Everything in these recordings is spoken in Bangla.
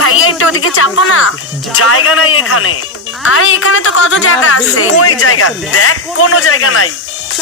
ভাইয়া একটু ওদিকে চাপো না। জায়গা নাই এখানে। আরে এখানে তো কত জায়গা আছে। ওই জায়গা দেখ, কোনো জায়গা নাই।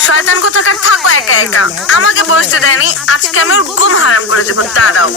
শয়তান কোথাকার, থাকো একা একা। আমাকে বসতে দেয়নি, আজকে আমি ওর ঘুম হারাম করে দেবো। দাঁড়াও।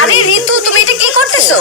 আরে ঋতু, তুমি এটা কি করতেছো?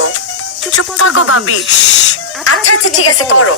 চুপ থাকো ভাবি। আচ্ছা আচ্ছা ঠিক আছে, করো।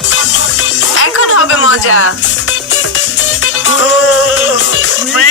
এখন হবে মজা।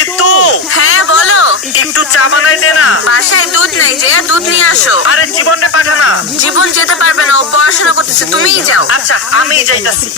ঋতু, হ্যাঁ বলো। একটু চা বানাই দে না। বাসায় দুধ নেই, যে দুধ নিয়ে আসো। আরে জীবনে পাঠা না। জীবন যেতে পারবে না, ও পড়াশোনা করতেছে, তুমিই যাও। আচ্ছা আমি যাইতাছি।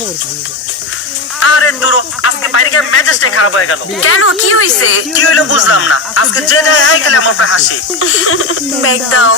আরে দূর, আজকে বাইরে গিয়ে মেজাজটাই খারাপ হয়ে গেল। কেন, কি হয়েছে? কি হইলো বুঝলাম না। আজকে যে দেয় খালি আমার উপরে হাসি। ব্যাগ দাও।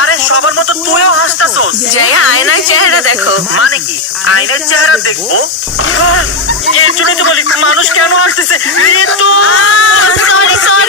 আরে সবার মতো তুইও হাসতাছস। যাই আয়নায় চেহারা দেখো। মানে কি আয়নার চেহারা দেখবো? এর জন্যই তো বলি মানুষ কেন হাসতেছে। ঋতু, সরি সরি